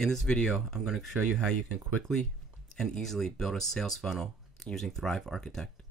In this video, I'm going to show you how you can quickly and easily build a sales funnel using Thrive Architect.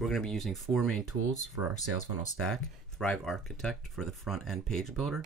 We're going to be using four main tools for our sales funnel stack: Thrive Architect for the front end page builder,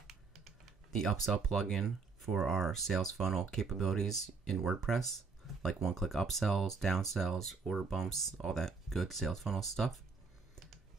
the upsell plugin for our sales funnel capabilities in WordPress, like one-click upsells, downsells, order bumps, all that good sales funnel stuff,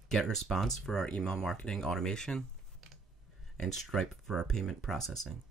GetResponse for our email marketing automation, and Stripe for our payment processing.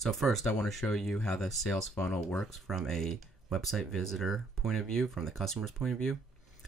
So first, I want to show you how the sales funnel works from a website visitor point of view, from the customer's point of view.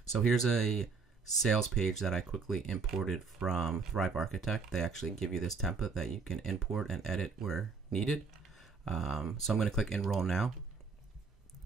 So here's a sales page that I quickly imported from Thrive Architect. They actually give you this template that you can import and edit where needed. So I'm going to click Enroll Now,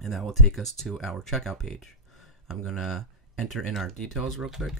and that will take us to our checkout page. I'm going to enter in our details real quick.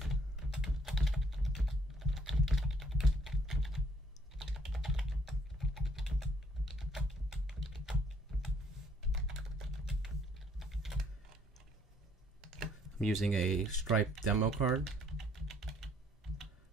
I'm using a Stripe demo card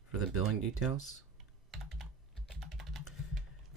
for the billing details.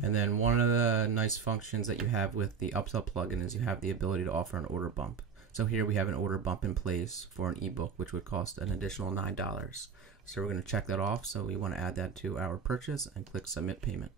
And then one of the nice functions that you have with the upsell plugin is you have the ability to offer an order bump. So here we have an order bump in place for an ebook, which would cost an additional $9. So we're going to check that off. So we want to add that to our purchase and click Submit Payment.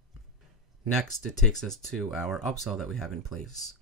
Next, it takes us to our upsell that we have in place.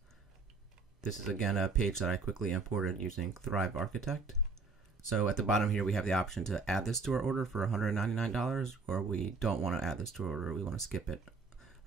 This is again a page that I quickly imported using Thrive Architect. So at the bottom here, we have the option to add this to our order for $199, or we don't want to add this to our order, we want to skip it.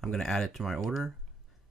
I'm going to add it to my order,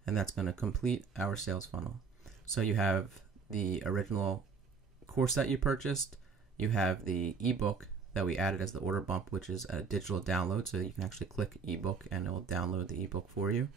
and that's going to complete our sales funnel. So you have the original course that you purchased, you have the ebook that we added as the order bump, which is a digital download, so you can actually click ebook and it will download the ebook for you.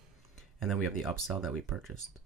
And then we have the upsell that we purchased.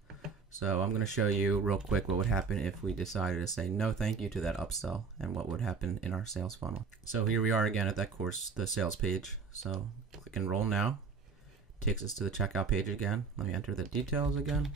So I'm going to show you real quick what would happen if we decided to say no thank you to that upsell, and what would happen in our sales funnel. So here we are again at that course, the sales page. So click Enroll Now. Takes us to the checkout page again. Let me enter the details again.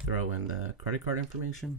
Throw in the credit card information.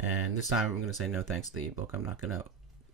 And this time I'm going to say no thanks to the ebook. I'm not going to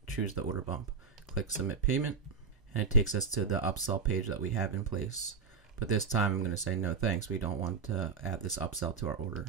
choose the order bump. Click Submit Payment, and it takes us to the upsell page that we have in place. But this time I'm going to say no thanks. We don't want to add this upsell to our order.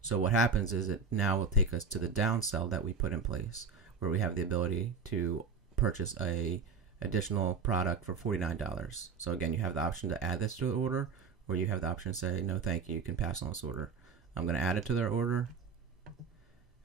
So what happens is it now will take us to the downsell that we put in place, where we have the ability to purchase a additional product for $49. So again, you have the option to add this to the order, or you have the option to say no thank you, you can pass on this order. I'm going to add it to their order,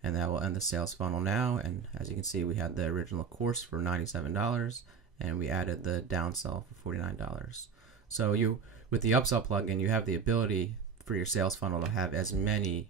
and that will end the sales funnel now. And as you can see, we had the original course for $97, and we added the downsell for $49. So with the upsell plugin, you have the ability for your sales funnel to have as many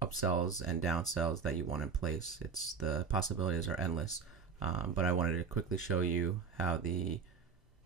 upsells and downsells that you want in place. The possibilities are endless. But I wanted to quickly show you how the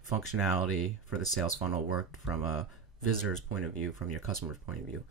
functionality for the sales funnel worked from a visitor's point of view, from your customer's point of view.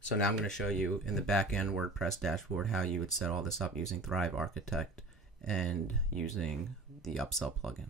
So now I'm going to show you in the back-end WordPress dashboard how you would set all this up using Thrive Architect and using the upsell plugin.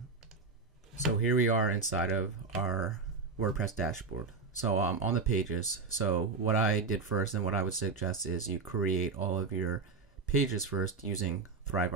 So here we are inside of our WordPress dashboard. So on the pages, so what I did first and what I would suggest is you create all of your pages first using Thrive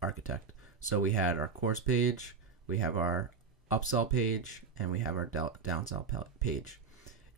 Architect. So we had our course page, we have our upsell page, and we have our downsell page.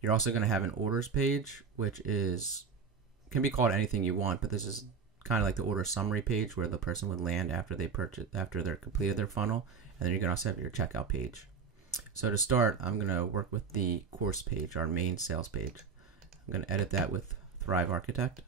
You're also going to have an orders page, which can be called anything you want, but this is kind of like the order summary page where the person would land after they're completed their funnel. And then you're going to also have your checkout page. So to start, I'm going to work with the course page, our main sales page. I'm going to edit that with Thrive Architect.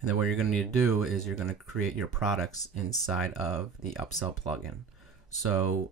And then what you're going to need to do is you're going to create your products inside of the upsell plugin. So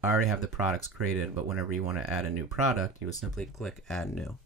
I already have the products created, but whenever you want to add a new product, you would simply click Add New.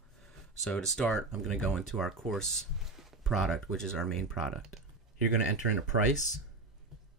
So to start, I'm going to go into our course product, which is our main product. You're going to enter in a price.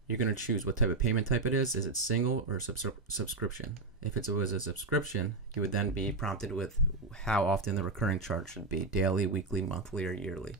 You're going to choose what type of payment type it is. Is it single or subscription? If it was a subscription, you would then be prompted with how often the recurring charge should be: daily, weekly, monthly, or yearly.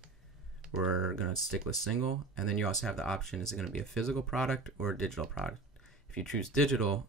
We're going to stick with single, and then you also have the option: is it going to be a physical product or a digital product? If you choose digital,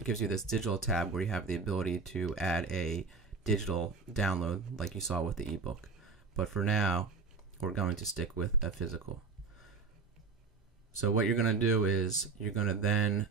it gives you this digital tab where you have the ability to add a digital download like you saw with the ebook. But for now, we're going to stick with a physical. So what you're going to do is you're going to then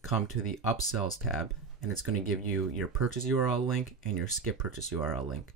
come to the upsells tab, and it's going to give you your purchase URL link and your skip purchase URL link.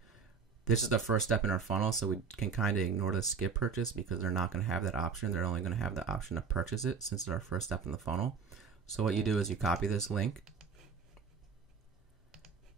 This is the first step in our funnel, so we can kind of ignore the skip purchase because they're not going to have that option. They're only going to have the option to purchase it since it's our first step in the funnel. So what you do is you copy this link,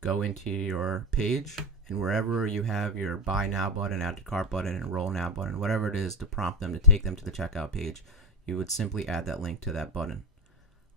go into your page, and wherever you have your buy now button, add to cart button, enroll now button, whatever it is to prompt them to take them to the checkout page, you would simply add that link to that button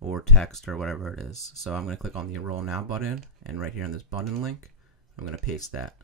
or text or whatever it is. So I'm going to click on the enroll now button, and right here in this button link, I'm going to paste that.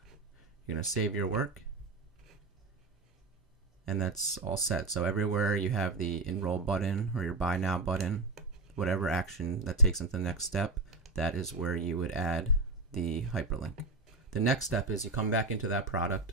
You're going to save your work, and that's all set. So everywhere you have the enroll button or your buy now button, whatever action that takes them to the next step, that is where you would add the hyperlink. The next step is you come back into that product,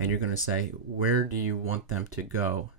and you're going to say, where do you want them to go?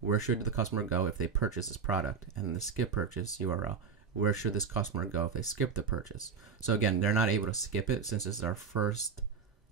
Where should the customer go if they purchase this product? And the skip purchase URL, where should this customer go if they skip the purchase? So again, they're not able to skip it since this is our first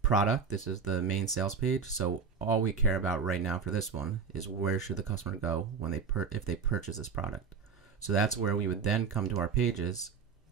product. This is the main sales page. So all we care about right now for this one is where should the customer go when if they purchase this product. So that's where we would then come to our pages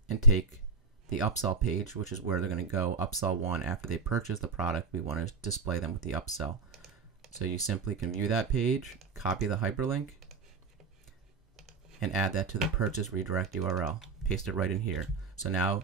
and take the upsell page, which is where they're going to go upsell one. After they purchase the product, we want to display them with the upsell. So you simply can view that page, copy the hyperlink, and add that to the purchase redirect URL. Paste it right in here. So now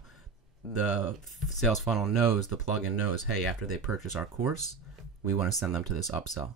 the sales funnel knows, the plugin knows, hey, after they purchase our course, we want to send them to this upsell.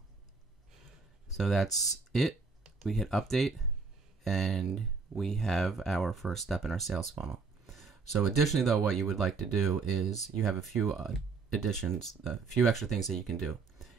So that's it. We hit update, and we have our first step in our sales funnel. So additionally though, what you would like to do is you have a few additions, a few extra things that you can do.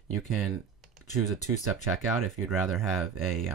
You can choose a two-step checkout if you'd rather have a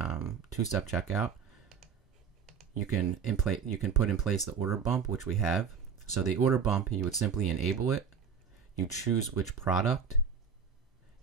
two-step checkout. You can put in place the order bump, which we have. So the order bump, you would simply enable it. You choose which product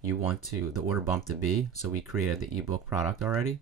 you want the order bump to be. So we created the ebook product already.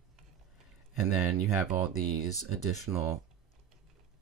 And then you have all these additional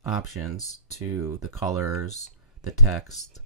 options to the colors, the text,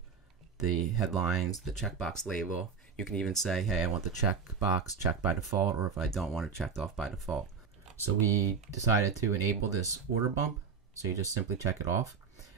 the headlines, the checkbox label. You can even say, hey, I want the checkbox checked by default, or if I don't want it checked off by default. So we decided to enable this order bump. So you just simply check it off.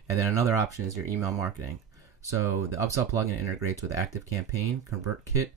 And then another option is your email marketing. So the upsell plugin integrates with ActiveCampaign, ConvertKit,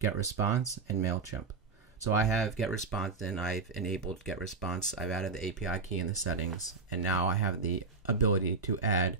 GetResponse, and MailChimp. So I have GetResponse and I've enabled GetResponse. I've added the API key in the settings, and now I have the ability to add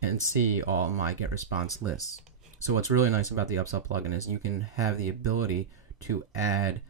and see all my GetResponse lists. So what's really nice about the upsell plugin is you can have the ability to add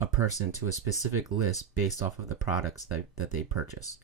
a person to a specific list based off of the products that they purchase.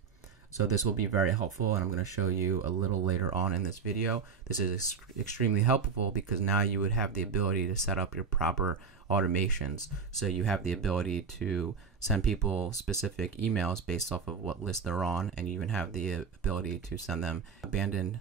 So this will be very helpful, and I'm going to show you a little later on in this video. This is extremely helpful because now you would have the ability to set up your proper automations. So you have the ability to send people specific emails based off of what list they're on, and you even have the ability to send them abandoned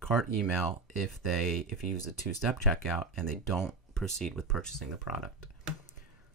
cart email if you use a two-step checkout and they don't proceed with purchasing the product.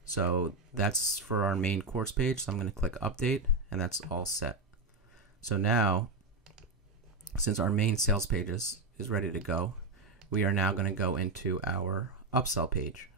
So that's for our main course page. So I'm going to click update, and that's all set. So now, since our main sales page is ready to go, we are now going to go into our upsell page.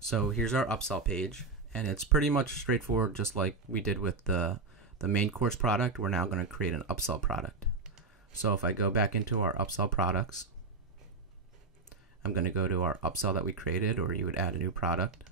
So here's our upsell page, and it's pretty much straightforward, just like we did with the main course product. We're now going to create an upsell product. So if I go back into our upsell products, I'm going to go to our upsell that we created, or you would add a new product.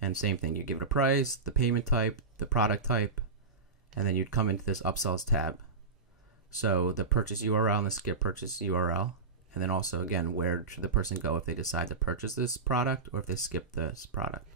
And same thing, you give it a price, the payment type, the product type, and then you'd come into this upsells tab. So the purchase URL and the skip purchase URL, and then also again, where should the person go if they decide to purchase this product or if they skip this product.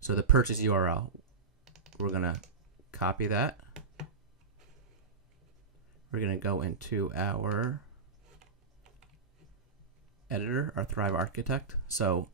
So the purchase URL, we're going to copy that. We're going to go into our editor, our Thrive Architect. So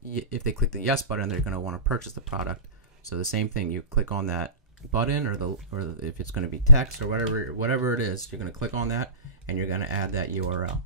if they click the yes button, they're going to want to purchase the product. So the same thing, you click on that button, or if it's going to be text or whatever it is, you're going to click on that and you're going to add that URL.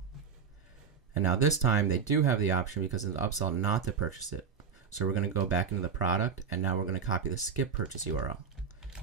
And now this time they do have the option, because of the upsell, not to purchase it. So we're going to go back into the product, and now we're going to copy the skip purchase URL.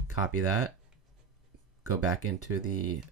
Copy that, go back into the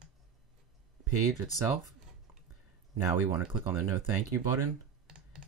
page itself. Now we want to click on the no thank you button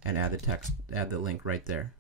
and add the text, add the link right there.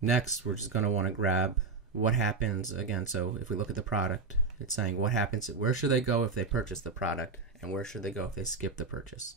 Next, we're just going to want to grab what happens again. So if we look at the product, it's saying what happens, where should they go if they purchase the product, and where should they go if they skip the purchase.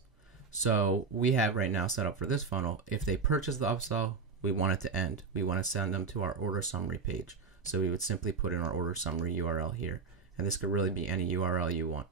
So we have right now set up for this funnel, if they purchase the upsell, we want it to end. We want to send them to our order summary page. So we would simply put in our order summary URL here. And this could really be any URL you want.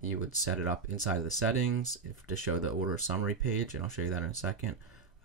You would set it up inside of the settings to show the order summary page, and I'll show you that in a second.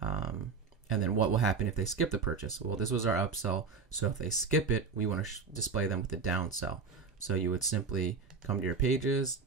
And then what will happen if they skip the purchase? Well, this was our upsell, so if they skip it, we want to display them with the downsell. So you would simply come to your pages,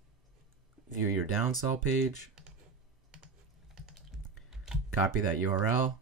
view your downsell page, copy that URL,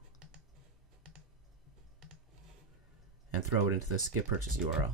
and throw it into the skip purchase URL.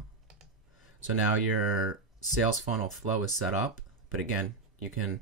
So now your sales funnel flow is set up, but again, you can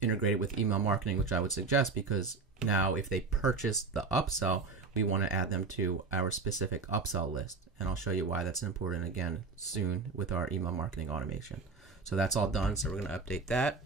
integrate it with email marketing, which I would suggest, because now if they purchase the upsell, we want to add them to our specific upsell list. And I'll show you why that's important again soon with our email marketing automation. So that's all done, so we're going to update that.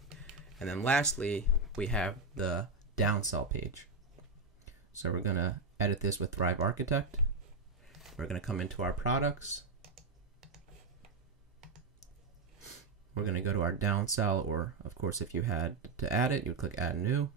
And then lastly, we have the downsell page. So we're going to edit this with Thrive Architect. We're going to come into our products. We're going to go to our downsell, or of course if you had to add it, you would click add new.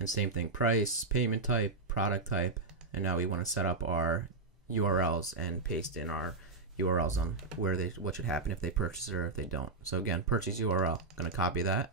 And same thing, price, payment type, product type, and now we want to set up our URLs and paste in our URLs on what should happen if they purchase it or if they don't. So again, purchase URL, going to copy that,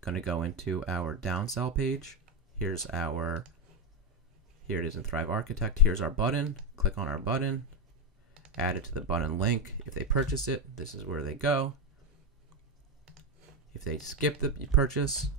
going to go into our downsell page. Here it is in Thrive Architect. Here's our button. Click on our button, add it to the button link. If they purchase it, this is where they go. If they skip the purchase,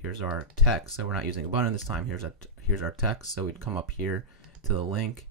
here's our text. So we're not using a button this time. Here's our text. So we'd come up here to the link,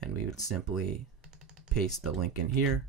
and we would simply paste the link in here,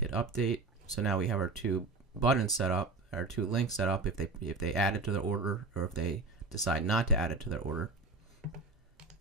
hit update. So now we have our two buttons set up, our two links set up if they add it to their order, or if they decide not to add it to their order.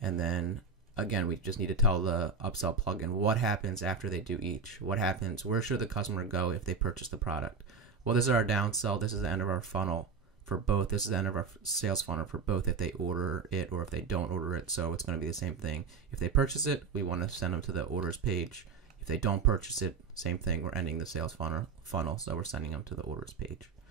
And then again, we just need to tell the upsell plugin what happens after they do each. What happens, where should the customer go if they purchase the product? Well, this is our downsell. This is the end of our funnel for both. This is the end of our sales funnel for both if they order it or if they don't order it. So it's going to be the same thing. If they purchase it, we want to send them to the orders page. If they don't purchase it, same thing. We're ending the sales funnel, so we're sending them to the orders page.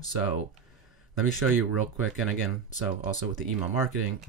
So let me show you real quick. And again, so also with the email marketing,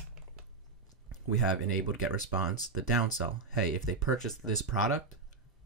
we have enabled get response, the downsell. Hey, if they purchase this product,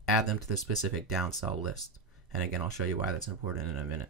add them to the specific downsell list. And again, I'll show you why that's important in a minute.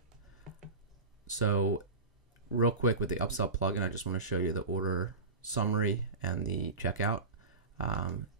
So real quick with the upsell plugin, I just want to show you the order summary and the checkout.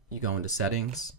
You go into settings,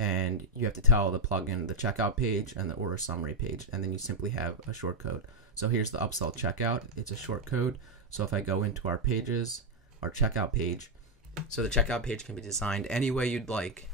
and you have to tell the plugin the checkout page and the order summary page, and then you simply have a short code. So here's the upsell checkout. It's a short code. So if I go into our pages, our checkout page, so the checkout page can be designed any way you'd like.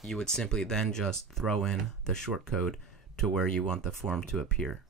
You would simply then just throw in the short code to where you want the form to appear.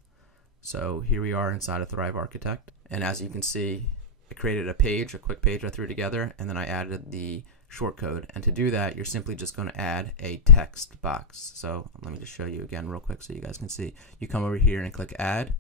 So here we are inside of Thrive Architect, and as you can see, I created a page, a quick page I threw together, and then I added the short code. And to do that, you're simply just going to add a text box. So let me just show you again real quick so you guys can see. You come over here and click add.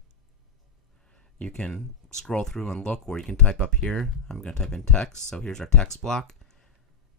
You can scroll through and look, or you can type up here. I'm going to type in text. So here's our text block.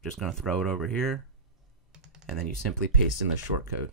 Just going to throw it over here, and then you simply paste in the short code.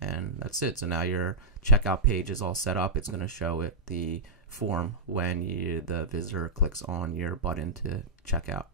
And that's it. So now your checkout page is all set up. It's going to show it the form when the visitor clicks on your button to check out.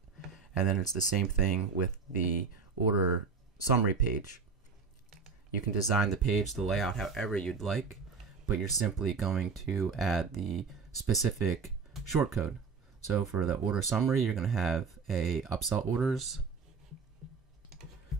And then it's the same thing with the order summary page. You can design the page, the layout however you'd like, but you're simply going to add the specific short code. So for the order summary, you're going to have a upsell orders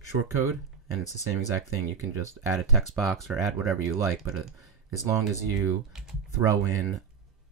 short code, and it's the same exact thing. You can just add a text box or add whatever you like, but as long as you throw in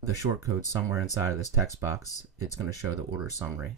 the short code somewhere inside of this text box, it's going to show the order summary.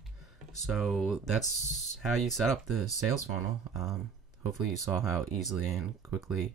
So that's how you set up the sales funnel. Hopefully you saw how easily and quickly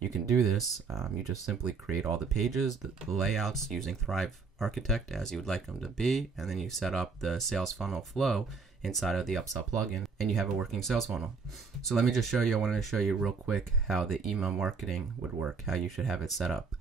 you can do this. You just simply create all the pages, the layouts using Thrive Architect as you would like them to be, and then you set up the sales funnel flow inside of the upsell plugin, and you have a working sales funnel. So let me just show you, I wanted to show you real quick how the email marketing would work, how you should have it set up.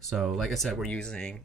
So like I said, we're using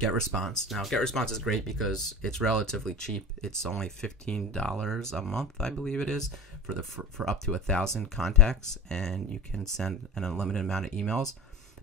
GetResponse. Now GetResponse is great because it's relatively cheap. It's only $15 a month, I believe it is, for up to 1,000 contacts, and you can send an unlimited amount of emails.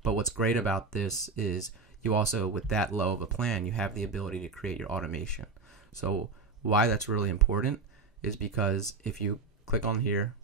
But what's great about this is you also, with that low of a plan, you have the ability to create your automation. So why that's really important is because if you click on here,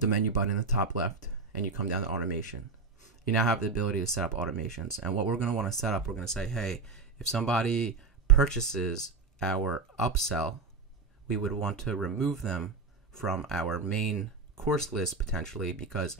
the menu button in the top left, and you come down to automation, you now have the ability to set up automations. And what we're going to want to set up, we're going to say, hey, if somebody purchases our upsell, we would want to remove them from our main course list potentially, because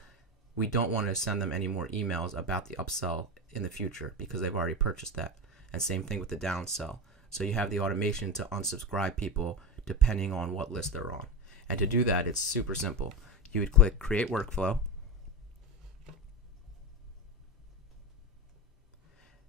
we don't want to send them any more emails about the upsell in the future because they've already purchased that. And same thing with the downsell. So you have the automation to unsubscribe people depending on what list they're on. And to do that, it's super simple. You would click Create Workflow,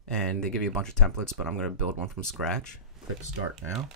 and they give you a bunch of templates, but I'm going to build one from scratch. Click Start Now.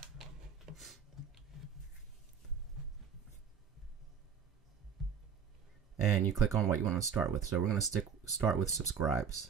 And you click on what you want to start with. So we're going to start with subscribes.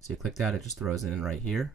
So you click that, it just throws it in right here.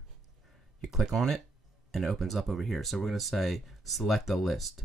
You click on it, and it opens up over here. So we're going to say select a list.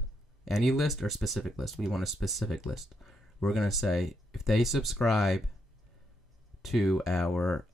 Any list or specific list. We want a specific list. We're going to say if they subscribe to our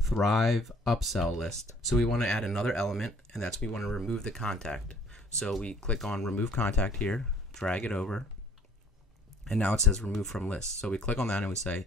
Thrive upsell list. So we want to add another element, and that's we want to remove the contact. So we click on remove contact here, drag it over, and now it says remove from list. So we click on that and we say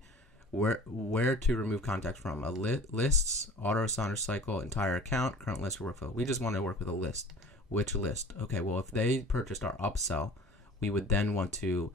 where to remove contact from. Lists, autoresponder cycle, entire account, current list, or workflow. We just want to work with a list. Which list? Okay, well, if they purchased our upsell, we would then want to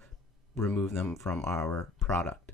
remove them from our product.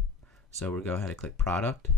So we'll go ahead and click product.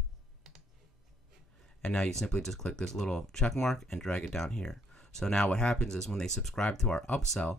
And now you simply just click this little check mark and drag it down here. So now what happens is when they subscribe to our upsell,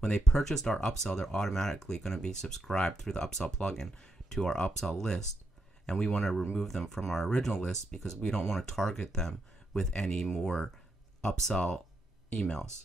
when they purchased our upsell, they're automatically going to be subscribed through the upsell plugin to our upsell list. And we want to remove them from our original list because we don't want to target them with any more upsell emails.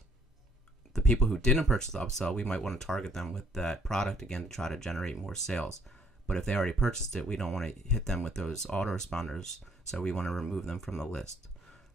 The people who didn't purchase the upsell, we might want to target them with that product again to try to generate more sales. But if they already purchased it, we don't want to hit them with those autoresponders, so we want to remove them from the list.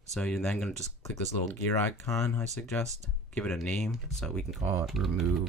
So you're then going to just click this little gear icon, I suggest. Give it a name, so we can call it remove,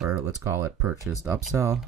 or let's call it purchased upsell.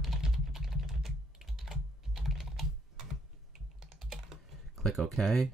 Click OK,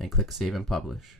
and click Save and Publish.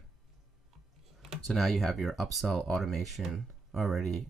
So now you have your upsell automation already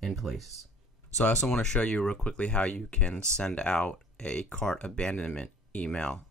in place. So I also want to show you real quickly how you can send out a cart abandonment email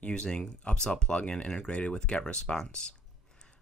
using upsell plugin integrated with GetResponse.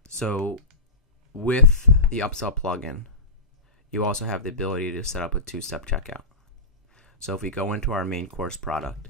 So with the upsell plugin, you also have the ability to set up a two-step checkout. So if we go into our main course product,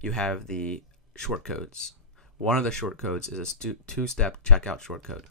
you have the shortcodes. One of the shortcodes is a two-step checkout shortcode.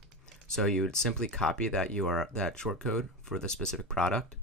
So you would simply copy that shortcode for the specific product,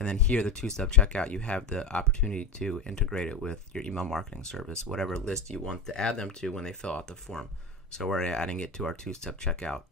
and then here, the two-step checkout, you have the opportunity to integrate it with your email marketing service, whatever list you want to add them to when they fill out the form. So we're adding it to our two-step checkout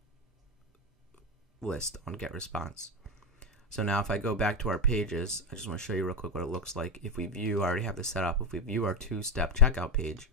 list on GetResponse. So now if I go back to our pages, I just want to show you real quick what it looks like. If we view, I already have this set up, if we view our two-step checkout page,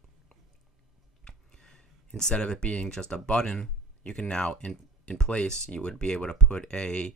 instead of it being just a button, you can now, in place, you would be able to put a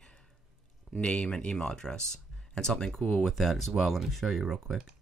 name and email address. And something cool with that as well, let me show you real quick.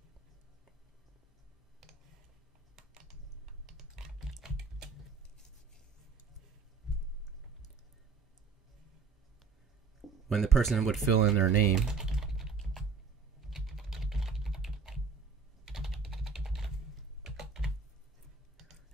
When the person would fill in their name,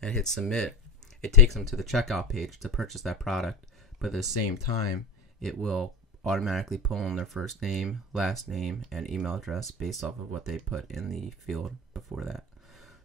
and hit submit, it takes them to the checkout page to purchase that product, but at the same time, it will automatically pull in their first name, last name, and email address based off of what they put in the field before that.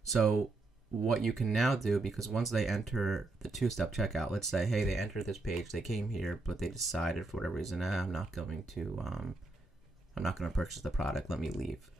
So what you can now do, because once they enter the two-step checkout, let's say, hey, they entered this page, they came here, but they decided for whatever reason, I'm not going to purchase the product, let me leave.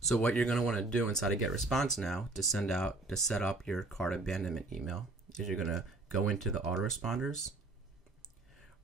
So what you're going to want to do inside of Get Response now to set up your cart abandonment email is you're going to go into the autoresponders.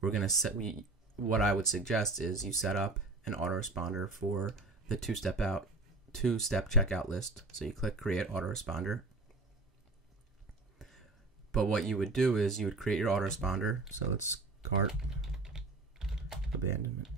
We're going to what I would suggest is you set up an autoresponder for the two-step checkout list. So you click Create Autoresponder. But what you would do is you would create your autoresponder. So let's cart abandonment.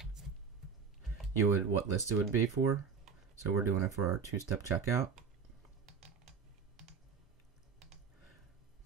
What list it would be for. So we're doing it for our two-step checkout.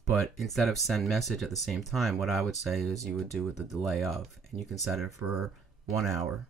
But instead of send message at the same time, what I would say is you would do with the delay of, and you can set it for 1 hour.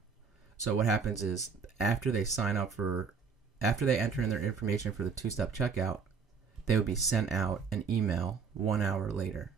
So what happens is after they enter in their information for the two-step checkout, they would be sent out an email 1 hour later.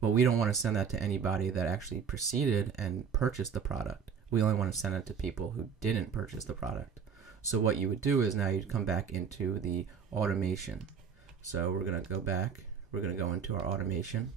But we don't want to send that to anybody that actually proceeded and purchased the product. We only want to send it to people who didn't purchase the product. So what you would do is now you'd come back into the automation. So we're going to go back. We're going to go into our automation.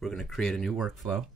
We're going to create a new workflow.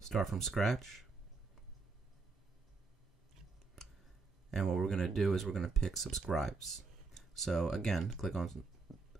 Start from scratch. And what we're going to do is we're going to pick subscribes. So again, click on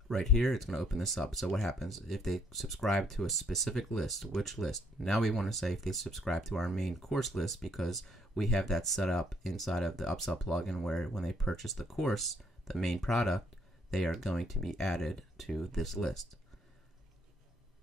right here, it's going to open this up. So what happens if they subscribe to a specific list? Which list? Now we want to say if they subscribe to our main course list, because we have that set up inside of the upsell plugin where when they purchase the course, the main product, they are going to be added to this list.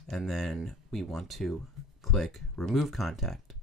And then we want to click Remove Contact.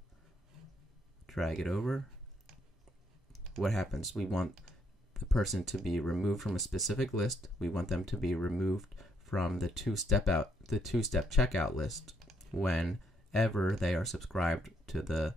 Drag it over. What happens? We want the person to be removed from a specific list. We want them to be removed from the two-step checkout list whenever they are subscribed to the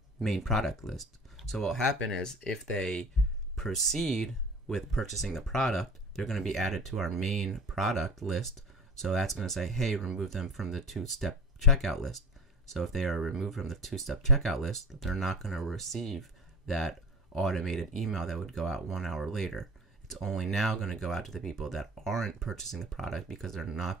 main product list. So what will happen is if they proceed with purchasing the product, they're going to be added to our main product list. So that's going to say, hey, remove them from the two-step checkout list. So if they are removed from the two-step checkout list, they're not going to receive that automated email that would go out 1 hour later. It's only now going to go out to the people that aren't purchasing the product because they're not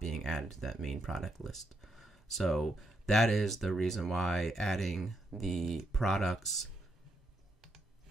being added to that main product list. So that is the reason why adding the products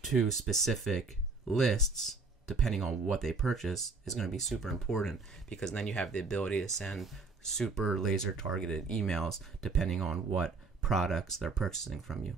to specific lists depending on what they purchase is going to be super important, because then you have the ability to send super laser targeted emails depending on what products they're purchasing from you.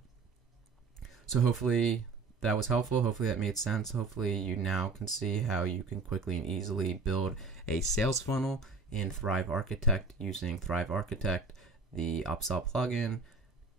So hopefully that was helpful. Hopefully that made sense. Hopefully you now can see how you can quickly and easily build a sales funnel in Thrive Architect using Thrive Architect, the upsell plugin,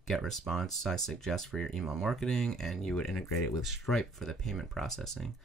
Get Response I suggest for your email marketing, and you would integrate it with Stripe for the payment processing.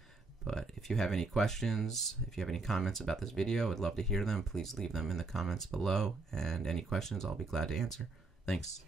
But if you have any questions, if you have any comments about this video, I'd love to hear them. Please leave them in the comments below, and any questions I'll be glad to answer. Thanks.